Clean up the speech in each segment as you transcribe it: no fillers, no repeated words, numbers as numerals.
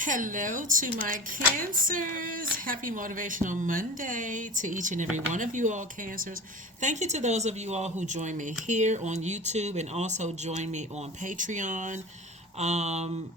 Hello to my Cancers. Happy Motivational Monday to each and every one of you all, Cancers. Thank you to those of you all who join me here on YouTube and also join me on Patreon.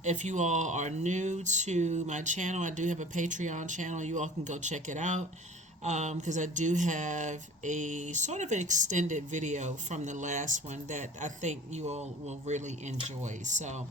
If you all are new to my channel, I do have a Patreon channel. You all can go check it out because I do have a sort of an extended video from the last one that I think you all will really enjoy. So,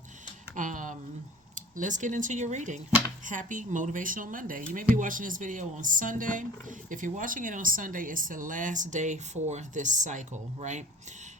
let's get into your reading. Happy Motivational Monday. You may be watching this video on Sunday. If you're watching it on Sunday, it's the last day for this cycle, right?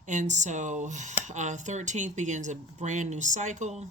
And so 13th begins a brand new cycle.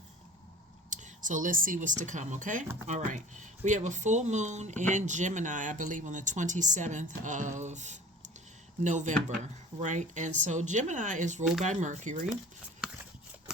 So let's see what's to come, okay? All right. We have a full moon in Gemini, I believe, on the 27th of November, right? And so Gemini is ruled by Mercury.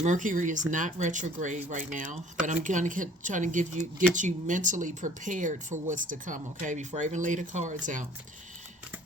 Mercury is not retrograde right now, but I'm gonna try to get you mentally prepared for what's to come. Okay, before I even lay the cards out,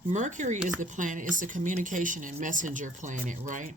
Mercury is the planet. It's the communication and messenger planet, right?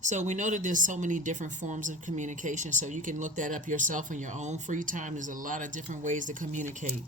So we know that there's so many different forms of communication. So you can look that up yourself in your own free time. There's a lot of different ways to communicate.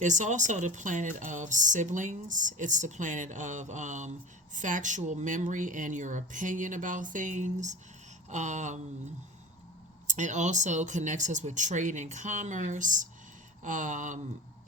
It's also the planet of siblings. It's the planet of factual memory and your opinion about things. It also connects us with trade and commerce, a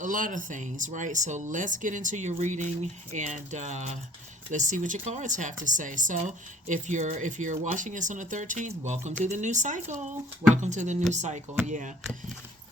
lot of things, right? So let's get into your reading and let's see what your cards have to say. So if you're watching this on the 13th, welcome to the new cycle. Welcome to the new cycle. Yeah.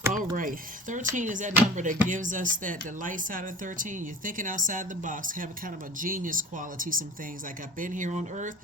All right. 13 is that number that gives us that the light side of 13. You're thinking outside the box, have a kind of a genius quality. Some things like I've been here on Earth.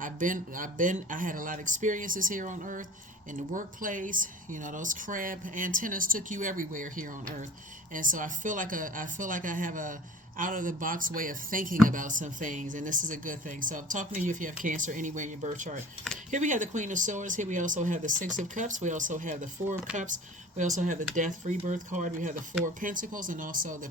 I had a lot of experiences here on Earth in the workplace. You know, those crab antennas took you everywhere here on Earth, and so I feel like I have a out of the box way of thinking about some things, and this is a good thing. So I'm talking to you if you have Cancer anywhere in your birth chart. Here we have the Queen of Swords. Here we also have the Six of Cups. We also have the Four of Cups. We also have the Death Rebirth card. We have the Four of Pentacles and also the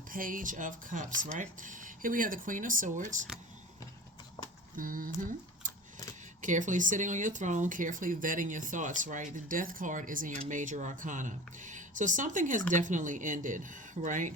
Page of Cups. Right here we have the Queen of Swords. Carefully sitting on your throne, carefully vetting your thoughts, right? The Death card is in your major arcana. So something has definitely ended, right?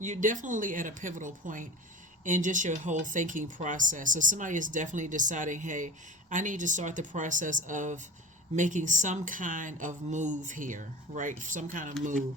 You're definitely at a pivotal point in just your whole thinking process. So somebody is definitely deciding, hey, I need to start the process of making some kind of move here, right? Some kind of move.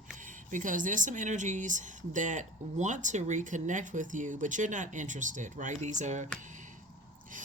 Because there's some energies that want to reconnect with you, but you're not interested, right? These are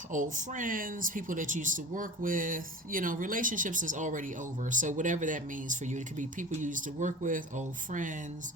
old friends, people that you used to work with. You know, relationships is already over. So whatever that means for you, it could be people you used to work with, old friends,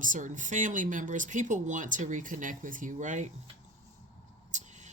certain family members. People want to reconnect with you, right?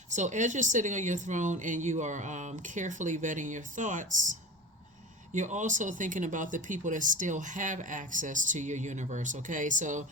So as you're sitting on your throne and you are carefully vetting your thoughts, you're also thinking about the people that still have access to your universe, okay? So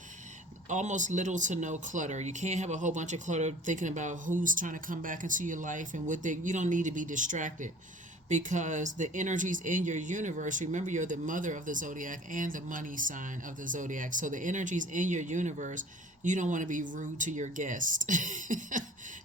almost little to no clutter. You can't have a whole bunch of clutter thinking about who's trying to come back into your life and you don't need to be distracted because the energies in your universe, remember you're the mother of the zodiac and the money sign of the zodiac. So the energies in your universe, you don't want to be rude to your guest.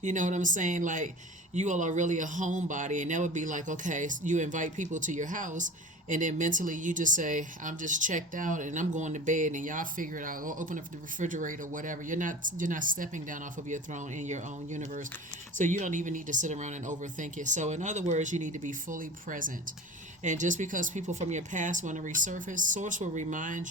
You know what I'm saying? Like you all are really a homebody, and that would be like, okay, you invite people to your house and then mentally you just say, I'm just checked out and I'm going to bed, and y'all figure it out or open up the refrigerator or whatever. You're not stepping down off of your throne in your own universe. So you don't even need to sit around and overthink it. So in other words, you need to be fully present. And just because people from your past want to resurface, Source will remind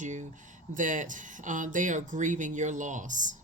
you that they are grieving your loss.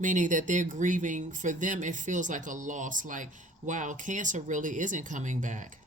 Meaning that they're grieving, for them it feels like a loss, like, wow, Cancer really isn't coming back.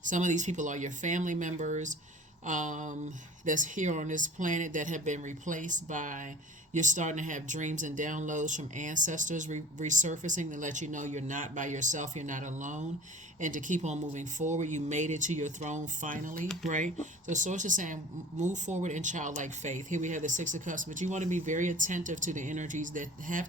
Some of these people are your family members that's here on this planet that have been replaced by, you're starting to have dreams and downloads from ancestors resurfacing to let you know you're not by yourself, you're not alone, and to keep on moving forward. You made it to your throne finally, right? So Source is saying move forward in childlike faith. Here we have the Six of Cups, but you want to be very attentive to the energies that have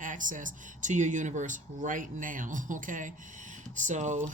access to your universe right now, okay? So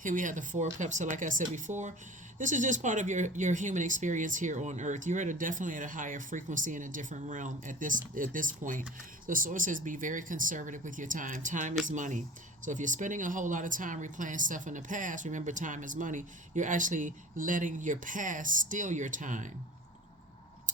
here we have the Four of Cups. So like I said before, this is just part of your human experience here on earth. You're definitely at a higher frequency in a different realm at this point. The source says be very conservative with your time. Time is money. So if you're spending a whole lot of time replaying stuff in the past, remember time is money. You're actually letting your past steal your time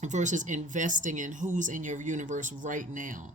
versus investing in who's in your universe right now,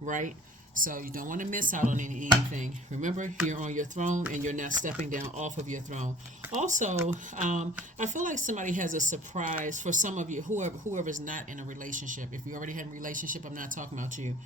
right? So you don't want to miss out on anything. Remember, you're on your throne and you're not stepping down off of your throne. Also, I feel like somebody has a surprise for some of you, whoever's not in a relationship. If you already had a relationship, I'm not talking about you.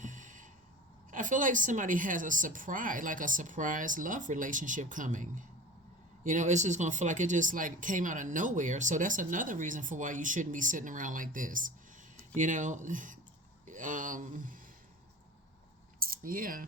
I feel like somebody has a surprise, like a surprise love relationship coming. It's just gonna feel like it just like came out of nowhere. So that's another reason for why you shouldn't be sitting around like this. You know, um, yeah,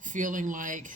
feeling like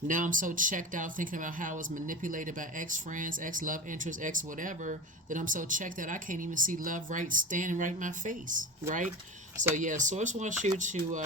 now I'm so checked out thinking about how I was manipulated by ex friends, ex love interest, ex whatever, that I'm so checked out I can't even see love right standing right in my face, right? So yeah, Source wants you to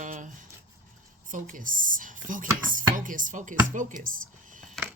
focus, focus, focus, focus, focus.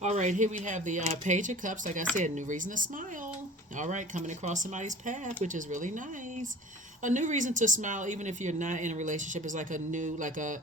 All right, here we have the Page of Cups. Like I said, new reason to smile. All right, coming across somebody's path, which is really nice. A new reason to smile, even if you're not in a relationship, is like a new, like a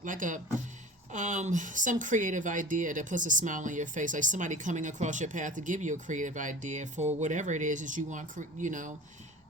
some creative idea that puts a smile on your face. Like somebody coming across your path to give you a creative idea for whatever it is that you want,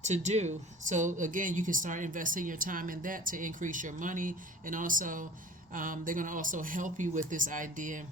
to do. So again, you can start investing your time in that to increase your money, and also they're going to also help you with this idea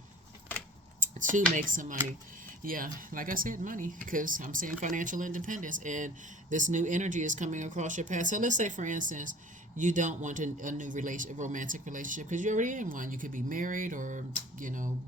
to make some money. Yeah, like I said, money, because I'm saying financial independence, and this new energy is coming across your path. So let's say, for instance, you don't want a new romantic relationship because you're already in one. You could be married or,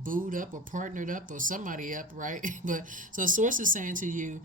booed up or partnered up or somebody up, right? But so Source is saying to you,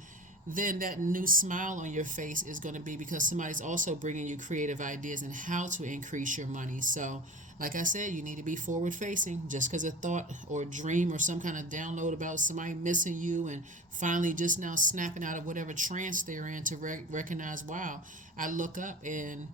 then that new smile on your face is going to be because somebody's also bringing you creative ideas and how to increase your money. So, like I said, you need to be forward facing. Just because a thought or dream or some kind of download about somebody missing you and finally just now snapping out of whatever trance they're in to recognize, wow, I look up and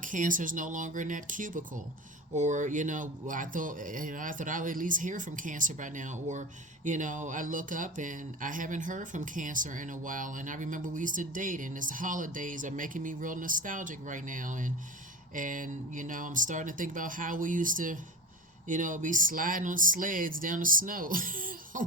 cancer's no longer in that cubicle, or I thought I would at least hear from cancer by now, or I look up and I haven't heard from cancer in a while, and I remember we used to date, and this holidays are making me real nostalgic right now, and I'm starting to think about how we used to be sliding on sleds down the snow,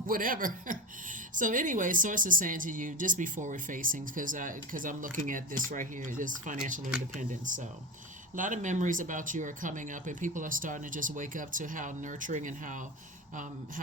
whatever. So anyway, Source is saying to you, just be forward facing, because I'm looking at this right here, this financial independence. So a lot of memories about you are coming up, and people are starting to just wake up to how nurturing and how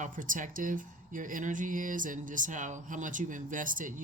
protective your energy is, and just how much you've invested,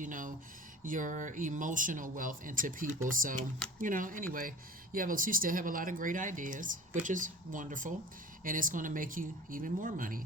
your emotional wealth into people. So anyway, you still have a lot of great ideas, which is wonderful, and it's going to make you even more money.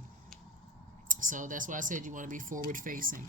So that's why I said you want to be forward facing.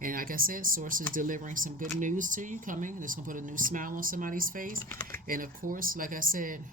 And like I said, Source is delivering some good news to you coming. It's going to put a new smile on somebody's face. And of course, like I said,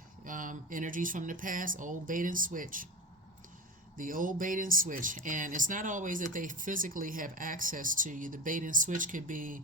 energies from the past, old bait and switch. The old bait and switch. And it's not always that they physically have access to you. The bait and switch could be,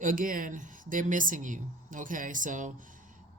again, they're missing you. Okay, so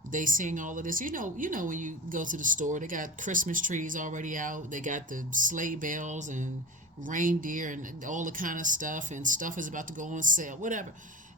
they seeing all of this. When you go to the store, they got Christmas trees already out. They got the sleigh bells and reindeer and all the kind of stuff, and stuff is about to go on sale, whatever.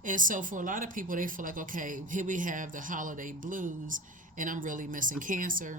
And so for a lot of people, they feel like, okay, here we have the holiday blues, and I'm really missing cancer.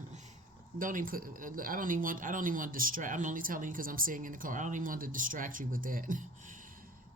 Don't even put. I don't even want to distract. I'm only telling you because I'm sitting in the car. I don't even want to distract you with that.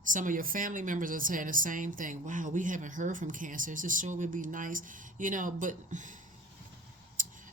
Some of your family members are saying the same thing. Wow, we haven't heard from cancer. It just sure would be nice, but,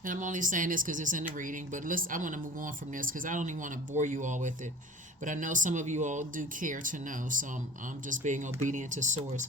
and I'm only saying this because it's in the reading, but I want to move on from this because I don't even want to bore you all with it. But I know some of you all do care to know, so I'm just being obedient to Source.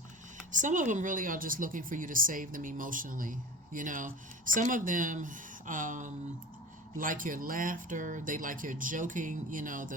Some of them really are just looking for you to save them emotionally. Some of them like your laughter, they like your joking,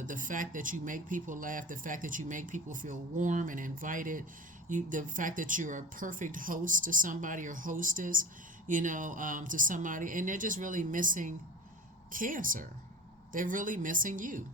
the fact that you make people laugh, the fact that you make people feel warm and invited, the fact that you're a perfect host to somebody or hostess, to somebody, and they're just really missing cancer. They're really missing you.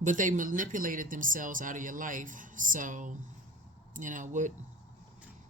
But they manipulated themselves out of your life. So,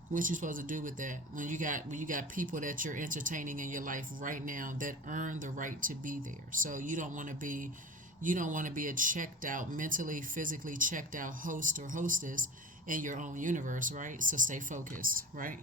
what you supposed to do with that when you got people that you're entertaining in your life right now that earn the right to be there? So you don't want to be, you don't want to be a checked out, mentally, physically checked out host or hostess in your own universe, right? So stay focused, right?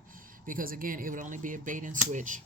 Because again, it would only be a bait and switch,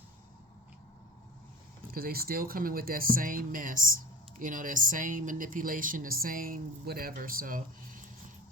because they still coming with that same mess, that same manipulation, the same whatever. So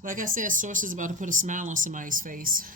like I said, source is about to put a smile on somebody's face,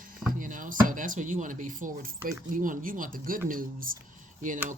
so that's what you want to be forward. You want the good news,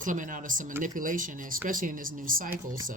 coming out of some manipulation, especially in this new cycle. So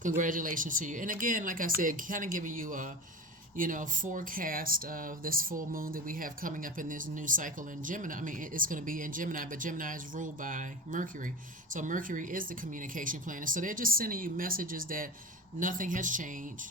congratulations to you. And again, like I said, kind of giving you a forecast of this full moon that we have coming up in this new cycle in Gemini. I mean, it's going to be in Gemini, but Gemini is ruled by Mercury. So Mercury is the communication planet. So they're just sending you messages that nothing has changed,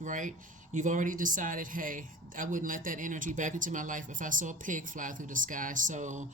right? You've already decided, hey, I wouldn't let that energy back into my life if I saw a pig fly through the sky. So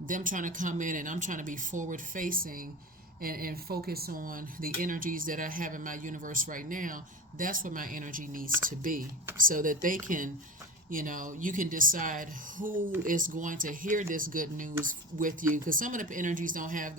them trying to come in, and I'm trying to be forward facing and focus on the energies that I have in my universe right now. That's where my energy needs to be, so that they can, you can decide who is going to hear this good news with you. Because some of the energies don't have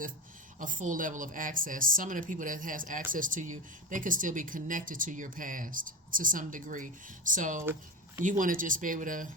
a full level of access. Some of the people that has access to you, they could still be connected to your past to some degree. So you want to just be able to,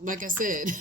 like I said,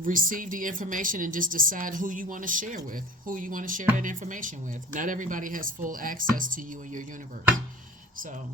receive the information and just decide who you want to share with, who you want to share that information with. Not everybody has full access to you and your universe. So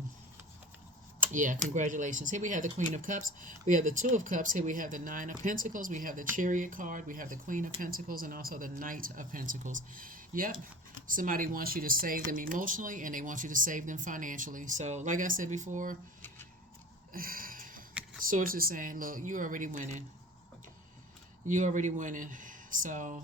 yeah, congratulations. Here we have the Queen of Cups. We have the Two of Cups. Here we have the Nine of Pentacles. We have the Chariot card. We have the Queen of Pentacles, and also the Knight of Pentacles. Yep. Somebody wants you to save them emotionally, and they want you to save them financially. So like I said before, Source is saying, look, you're already winning. You're already winning. So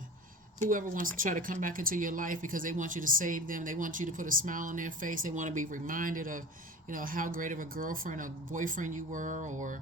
whoever wants to try to come back into your life because they want you to save them, they want you to put a smile on their face, they want to be reminded of, how great of a girlfriend or boyfriend you were, or,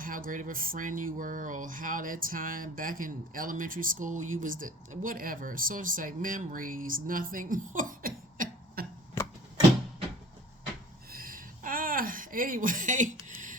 how great of a friend you were, or how that time back in elementary school you was the whatever. So it's like memories, nothing more. Anyway.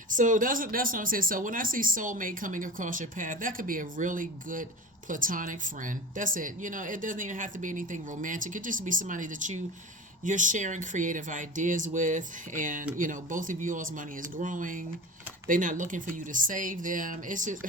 So that's what I'm saying. So when I see soulmate coming across your path, that could be a really good platonic friend. That's it. It doesn't even have to be anything romantic. It just be somebody that you're sharing creative ideas with, and both of yours money is growing. They're not looking for you to save them. It's just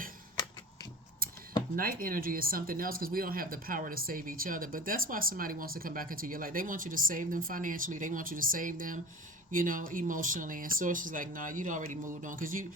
night energy is something else, because we don't have the power to save each other. But that's why somebody wants to come back into your life. They want you to save them financially. They want you to save them emotionally. And Source is like, nah, you'd already moved on, because you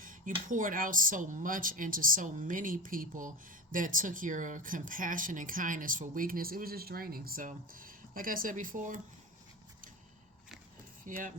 poured out so much into so many people that took your compassion and kindness for weakness. It was just draining. So like I said before, yep,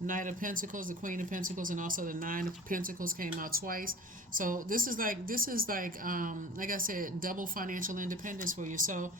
Knight of Pentacles, the Queen of Pentacles, and also the Nine of Pentacles came out twice. So this is like I said, double financial independence for you. So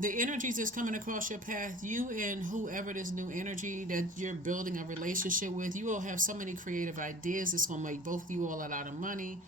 the energies that's coming across your path, you and whoever this new energy that you're building a relationship with, you all have so many creative ideas that's going to make both of you all a lot of money.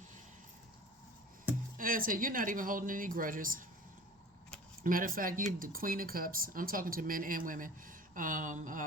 Like I said, you're not even holding any grudges. Matter of fact, you're the Queen of Cups. I'm talking to men and women.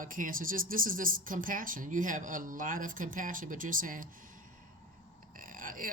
Cancer. Just this is this compassion. You have a lot of compassion, but you're saying,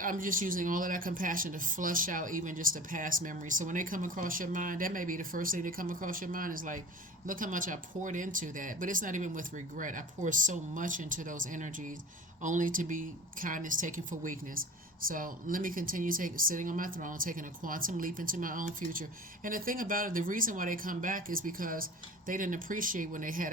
I'm just using all of that compassion to flush out even just the past memories. So when they come across your mind, that may be the first thing to come across your mind is like, look how much I poured into that. But it's not even with regret. I poured so much into those energies only to be kindness taken for weakness. So let me continue sitting on my throne, taking a quantum leap into my own future. And the thing about it, the reason why they come back is because they didn't appreciate when they had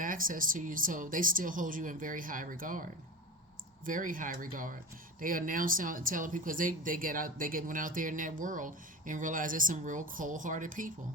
access to you. So they still hold you in very high regard. Very high regard. They are now telling people, because they went out there in that world and realized there's some real cold-hearted people.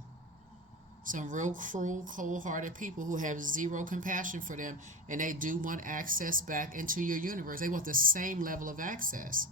Some real cruel, cold-hearted people who have zero compassion for them, and they do want access back into your universe. They want the same level of access.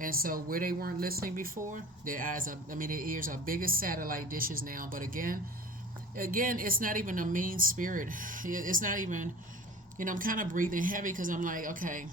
And so where they weren't listening before, their ears are big as satellite dishes now. But again, it's not even a mean spirit. It's not even, I'm kind of breathing heavy, because I'm like, okay,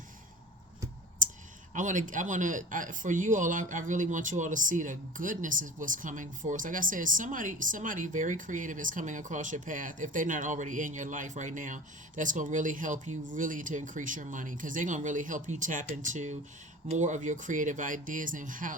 for you all, I really want you all to see the goodness of what's coming for us. Like I said, somebody very creative is coming across your path, if they're not already in your life right now, that's going to really help you really to increase your money, because they're going to really help you tap into more of your creative ideas and how,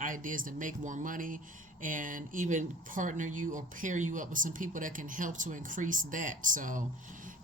ideas to make more money and even partner you or pair you up with some people that can help to increase that. So,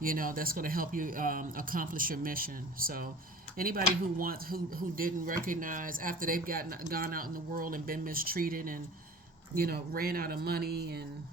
that's going to help you accomplish your mission. So, anybody who didn't recognize after they've gone out in the world and been mistreated and ran out of money and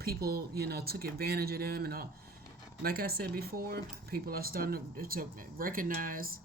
people took advantage of them and all. Like I said before, people are starting to recognize.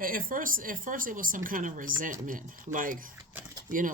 At first, it was some kind of resentment, like,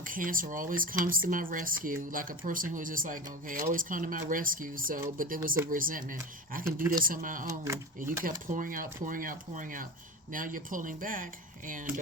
cancer always comes to my rescue, like a person who was just like, okay, always come to my rescue. So, but there was a resentment. I can do this on my own, and you kept pouring out, pouring out, pouring out. Now you're pulling back, and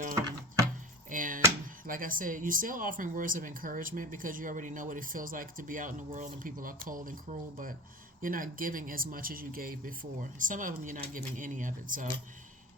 like I said, you're still offering words of encouragement because you already know what it feels like to be out in the world and people are cold and cruel, but you're not giving as much as you gave before. Some of them you're not giving any of it. So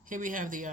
here we have the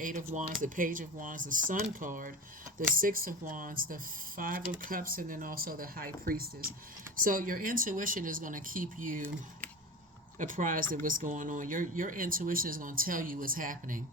Eight of Wands, the Page of Wands, the Sun card, the Six of Wands, the Five of Cups, and then also the High Priestess. So your intuition is going to keep you apprised of what's going on. Your intuition is going to tell you what's happening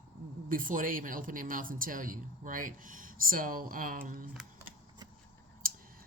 before they even open their mouth and tell you, right? So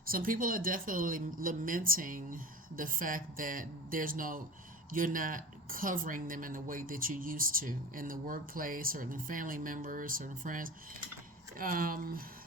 some people are definitely lamenting the fact that you're not covering them in the way that you used to in the workplace, certain family members, certain friends.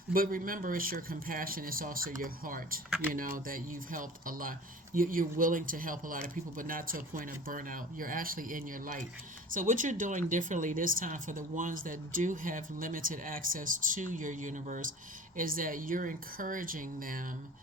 But remember, it's your compassion. It's also your heart, that you've helped a lot. You're willing to help a lot of people, but not to a point of burnout. You're actually in your light. So what you're doing differently this time for the ones that do have limited access to your universe is that you're encouraging them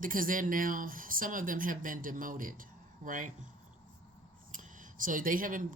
because some of them have been demoted, right? So they haven't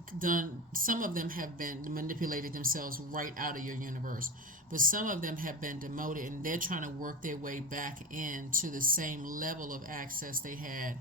some of them have been manipulated themselves right out of your universe. But some of them have been demoted and they're trying to work their way back into the same level of access they had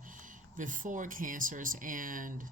before Cancers. And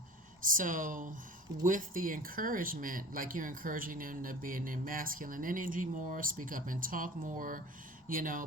so with the encouragement, like you're encouraging them to be in their masculine energy more, speak up and talk more,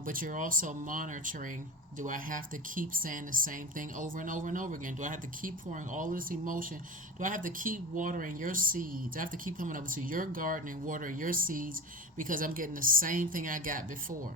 but you're also monitoring, do I have to keep saying the same thing over and over and over again? Do I have to keep pouring all this emotion? Do I have to keep watering your seeds? I have to keep coming over to your garden and watering your seeds because I'm getting the same thing I got before.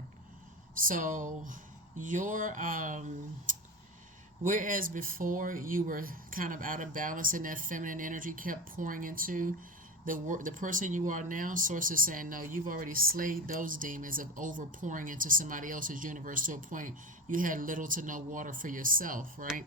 So whereas before you were kind of out of balance and that feminine energy kept pouring into the person you are now, source is saying, no, you've already slayed those demons of over pouring into somebody else's universe to a point you had little to no water for yourself, right?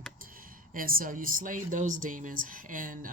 And so you slayed those demons, and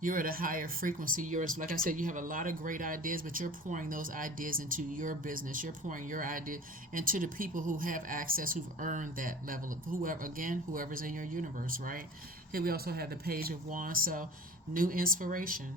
you're at a higher frequency. Like I said, you have a lot of great ideas, but you're pouring those ideas into your business. You're pouring your idea into the people who have access, who've earned that level of whoever's in your universe, right? Here we also have the Page of Wands. So new inspiration.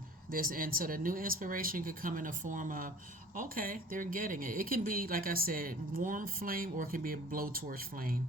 So the new inspiration could come in a form of, okay, they're getting it. It can be, like I said, warm flame, or it can be a blowtorch flame.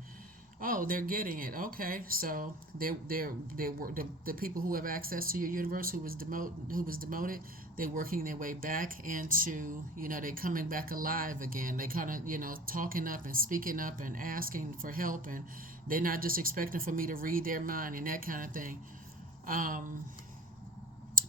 Oh, they're getting it. Okay, so they were the people who have access to your universe who was demoted. They're working their way back into, they're coming back alive again. They kind of talking up and speaking up and asking for help, and they're not just expecting for me to read their mind and that kind of thing.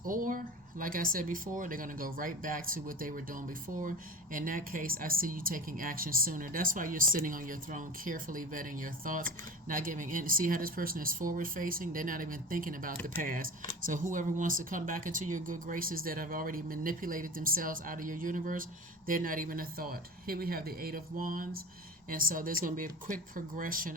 Or, like I said before, they're going to go right back to what they were doing before. In that case, I see you taking action sooner. That's why you're sitting on your throne, carefully vetting your thoughts, not giving in. See how this person is forward facing? They're not even thinking about the past. So whoever wants to come back into your good graces that have already manipulated themselves out of your universe, they're not even a thought. Here we have the Eight of Wands. And so there's going to be a quick progression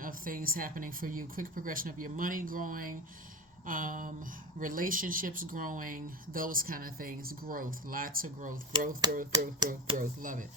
of things happening for you, quick progression of your money growing, relationships growing, those kind of things. Growth, lots of growth. Love it.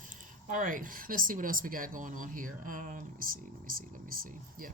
All right, let's see what else we got going on here. Let me see. Yeah.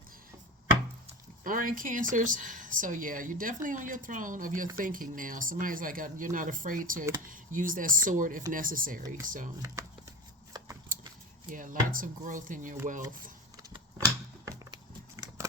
All right, Cancers. So yeah, you're definitely on your throne of your thinking now. Somebody's like, you're not afraid to use that sword if necessary. So yeah, lots of growth in your wealth.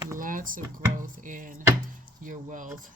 Lots of growth in your wealth.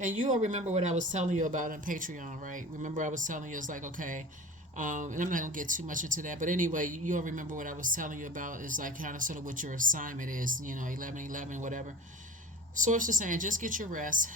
And you all remember what I was telling you about on Patreon, right? Remember I was telling you, it's like, okay, and I'm not going to get too much into that, but anyway, you all remember what I was telling you about is like kind of sort of what your assignment is, 11/11, whatever. Source is saying, just get your rest,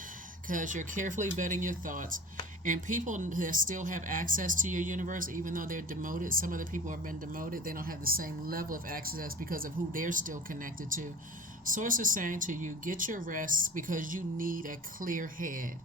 because you're carefully vetting your thoughts, And people that still have access to your universe, even though they're demoted, some of the people have been demoted, they don't have the same level of access because of who they're still connected to. Source is saying to you, get your rest because you need a clear head.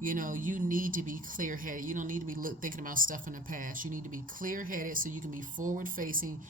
You need to be clear headed. You don't need to be thinking about stuff in the past. You need to be clear headed so you can be forward facing,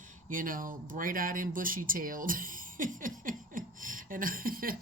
bright eyed and bushy tailed. and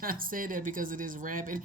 I say that because it is rabbit.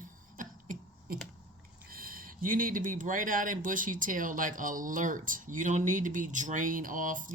You need to be bright eyed and bushy tailed, like alert. You don't need to be drained off,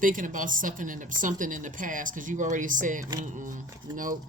thinking about something in the past because you've already said, nope.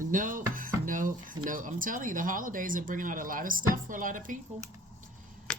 No, no, no. I'm telling you, the holidays are bringing out a lot of stuff for a lot of people.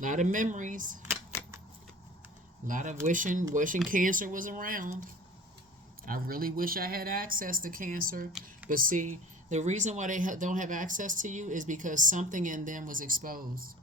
A lot of memories. A lot of wishing cancer was around. I really wish I had access to cancer. But see, the reason why they don't have access to you is because something in them was exposed.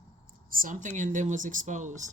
Something in them was exposed.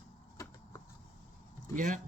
Yep.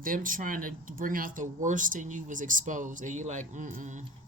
Them trying to bring out the worst in you was exposed. And you're like,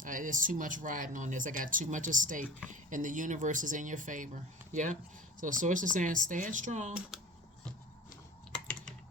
there's too much riding on this. I got too much at stake. And the universe is in your favor. Yep. So Source is saying, stand strong.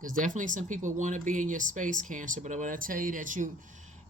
There's definitely some people want to be in your space, Cancer. But when I tell you that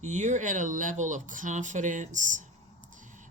you're at a level of confidence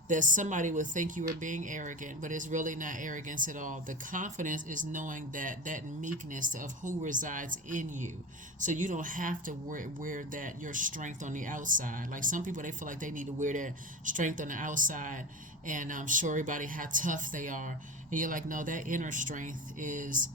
that somebody would think you were being arrogant, but it's really not arrogance at all. The confidence is knowing that meekness of who resides in you. So you don't have to wear that your strength on the outside. Like some people, they feel like they need to wear that strength on the outside and show everybody how tough they are. And you're like, no, that inner strength is,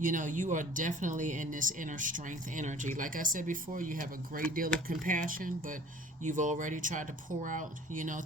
you are definitely in this inner strength energy. Like I said before, you have a great deal of compassion, but you've already tried to pour out,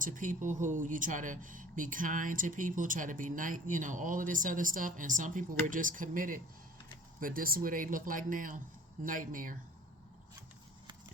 to people who you try to be kind to people, try to be nice, all of this other stuff. And some people were just committed, but this is what they look like now. Nightmare.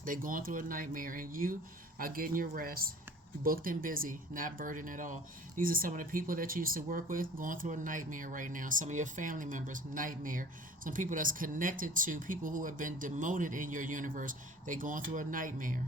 They're going through a nightmare, and you are getting your rest, booked and busy, not burdened at all. These are some of the people that you used to work with going through a nightmare right now. Some of your family members, nightmare. Some people that's connected to people who have been demoted in your universe, they're going through a nightmare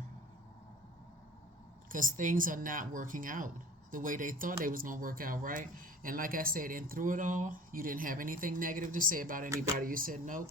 because things are not working out the way they thought they was going to work out, right? And like I said, and through it all, you didn't have anything negative to say about anybody. You said, nope,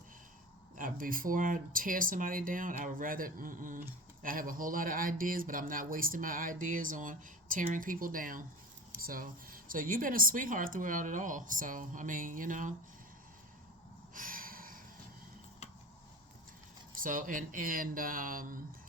before I tear somebody down, I would rather, I have a whole lot of ideas, but I'm not wasting my ideas on tearing people down. So you've been a sweetheart throughout it all. So, I mean, So, and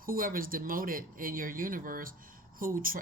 whoever's demoted in your universe,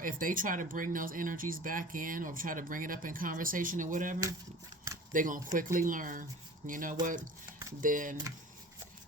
if they try to bring those energies back in or try to bring it up in conversation or whatever, they're going to quickly learn, you know what, then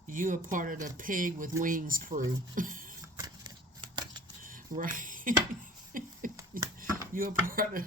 you are part of the pig with wings crew. Right? You're part of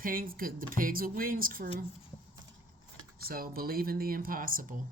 the pigs with wings crew. So believe in the impossible.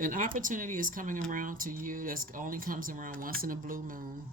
An opportunity is coming around to you that only comes around once in a blue moon.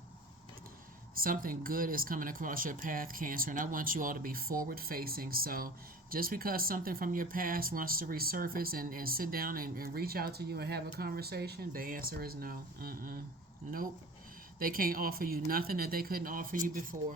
Something good is coming across your path, Cancer, and I want you all to be forward facing. So just because something from your past wants to resurface and sit down and reach out to you and have a conversation, the answer is no. Nope. They can't offer you nothing that they couldn't offer you before.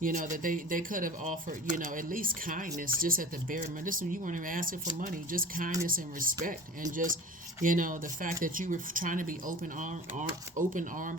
That they could have offered, at least kindness, just at the bare minimum. This one, you weren't even asking for money, just kindness and respect, and just, the fact that you were trying to be open-armed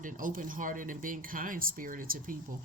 and open-hearted and being kind-spirited to people.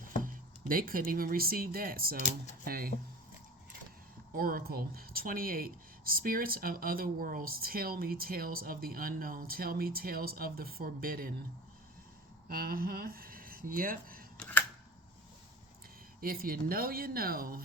They couldn't even receive that. So, hey. Oracle 28. Spirits of other worlds, tell me tales of the unknown. Tell me tales of the forbidden. Yep. If you know, you know.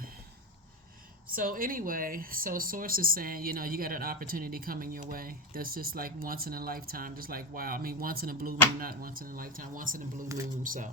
So anyway, Source is saying, you got an opportunity coming your way. That's just like once in a lifetime. Just like, wow. I mean, once in a blue moon, not once in a lifetime, once in a blue moon. So,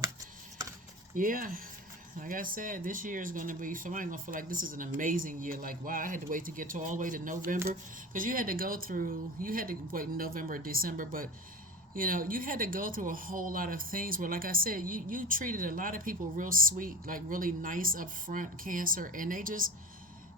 yeah. Like I said, this year is going to be, somebody going to feel like this is an amazing year. Like, wow, I had to wait to get to all the way to November. Because you had to wait in November or December, but you had to go through a whole lot of things where, like I said, you treated a lot of people real sweet, like really nice up front, Cancer, and they just,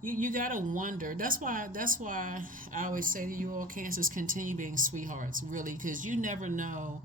you got to wonder. That's why I always say to you all, Cancers, continue being sweethearts, really, because you never know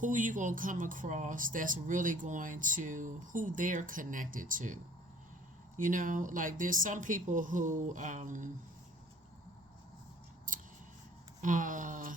who you going to come across that's really going to, who they're connected to. You know, like there's some people who uh,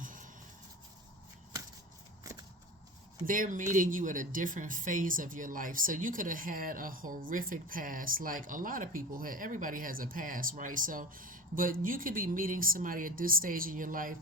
they're meeting you at a different phase of your life. So you could have had a horrific past, like a lot of people had. Everybody has a past, right? So, but you could be meeting somebody at this stage in your life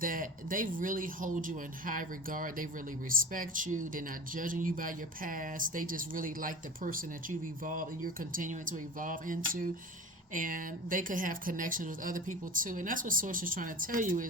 that they really hold you in high regard. They really respect you. They're not judging you by your past. They just really like the person that you've evolved and you're continuing to evolve into. And they could have connections with other people too. And that's what Source is trying to tell you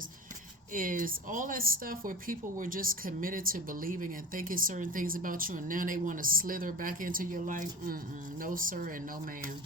is all that stuff where people were just committed to believing and thinking certain things about you, and now they want to slither back into your life. No sir and no ma'am.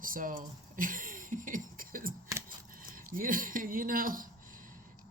So, 'cause you know,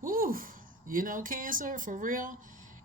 whoo, you know, Cancer, for real,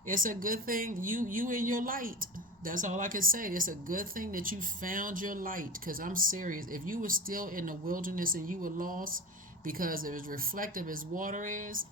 it's a good thing you in your light. That's all I can say. It's a good thing that you found your light. Because I'm serious. If you were still in the wilderness and you were lost because it was reflective as water is,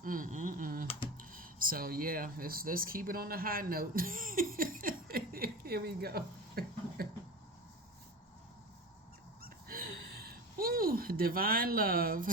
So yeah, let's keep it on the high note. Here we go. Woo, divine love.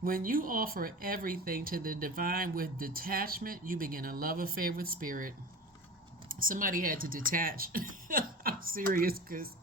When you offer everything to the divine with detachment, you begin a love affair with spirit. Somebody had to detach. I'm serious, because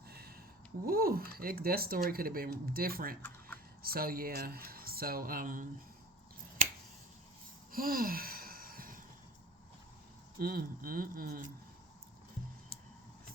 woo, that story could have been different. So yeah, so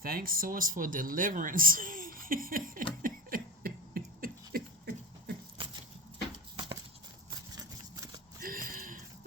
thanks Source for deliverance.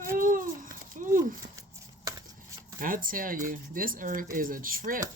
Oh, ooh. I tell you, this earth is a trip.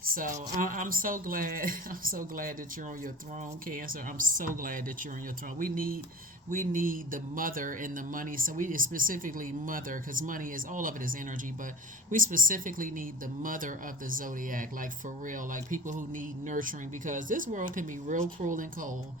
So I'm so glad. I'm so glad that you're on your throne, Cancer. I'm so glad that you're on your throne. We need the mother and the money. So we specifically mother, because money is all of it is energy, but we specifically need the mother of the zodiac, like for real, like people who need nurturing, because this world can be real cruel and cold.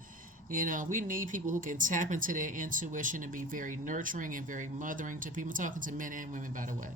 You know, we need people who can tap into their intuition and be very nurturing and very mothering to people. I'm talking to men and women, by the way.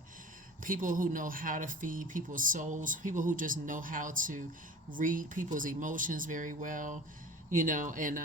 People who know how to feed people's souls, people who just know how to read people's emotions very well, and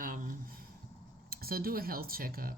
so do a health checkup.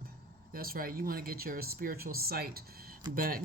That's right. You want to get your spiritual sight back,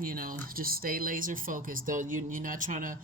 just stay laser focused. Though you're not trying to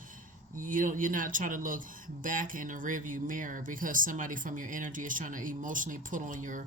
you're not trying to look back in the rearview mirror, because somebody from your energy is trying to emotionally put on your,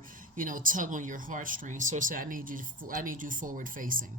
tug on your heartstrings. So say, I need you forward facing.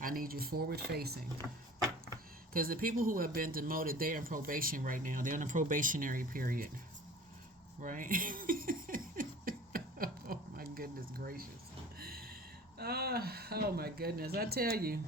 I need you forward facing. Because the people who have been demoted, they're in probation right now. They're in a probationary period. Right? Oh my goodness gracious. Oh my goodness. I tell you.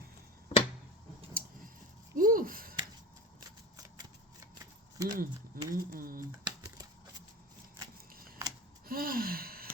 Woo.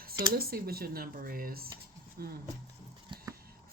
So let's see what your number is.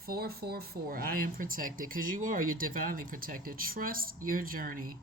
444. I am protected, because you are. You're divinely protected. Trust your journey.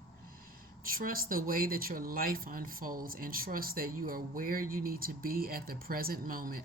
Trust the way that your life unfolds, and trust that you are where you need to be at the present moment.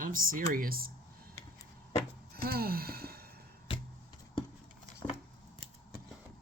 I'm serious.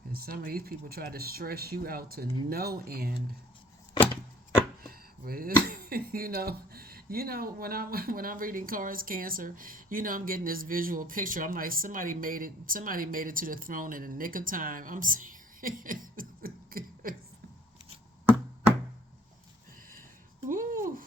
And some of these people try to stress you out to no end. you know, when I'm reading cards, Cancer, I'm getting this visual picture. I'm like, somebody made it to the throne in the nick of time. I'm serious. Woo.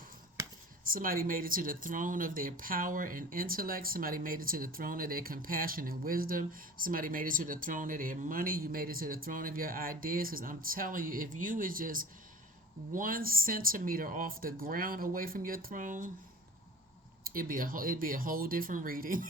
Somebody made it to the throne of their power and intellect. Somebody made it to the throne of their compassion and wisdom. Somebody made it to the throne of their money. You made it to the throne of your ideas. Because I'm telling you, if you was just 1 centimeter off the ground away from your throne, it'd be a whole different reading.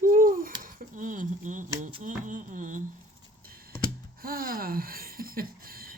Woo.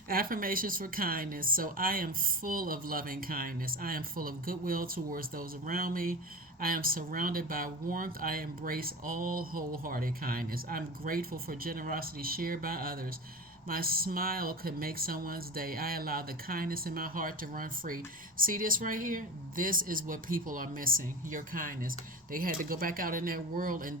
Affirmations for kindness. So I am full of loving kindness. I am full of goodwill towards those around me. I am surrounded by warmth. I embrace all wholehearted kindness. I'm grateful for generosity shared by others. My smile could make someone's day. I allow the kindness in my heart to run free. See this right here? This is what people are missing, your kindness. They had to go back out in their world and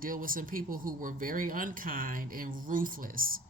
deal with some people who were very unkind and ruthless,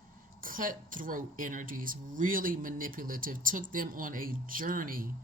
cutthroat energies, really manipulative, took them on a journey.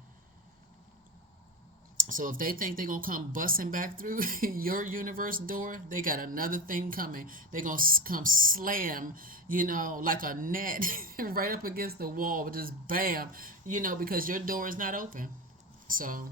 So if they think they're going to come busting back through your universe door, they got another thing coming. They're going to come slam, like a net right up against the wall with just bam, because your door is not open. So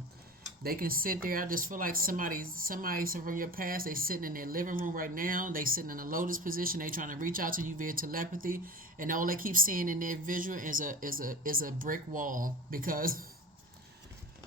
they can sit there. I just feel like somebody from your past, they sitting in their living room right now. They sitting in a lotus position. They trying to reach out to you via telepathy. And all they keep seeing in their visual is a brick wall because...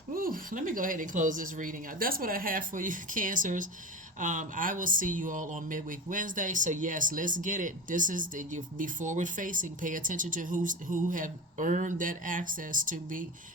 Ooh, let me go ahead and close this reading out. That's what I have for you, Cancers. I will see you all on Midweek Wednesday. So yes, let's get it. This is you be forward facing. Pay attention to who have earned that access to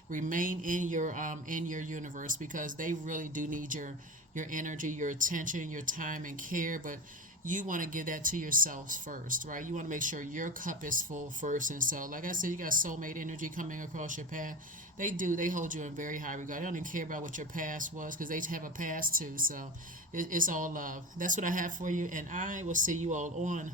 remain in your universe, because they really do need your energy, your attention, your time and care. But you want to give that to yourselves first, right? You want to make sure your cup is full first. And so, like I said, you got soulmate energy coming across your path. They hold you in very high regard. They don't even care about what your past was, because they have a past too. So it's all love. That's what I have for you, and I will see you all on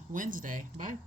Wednesday. Bye.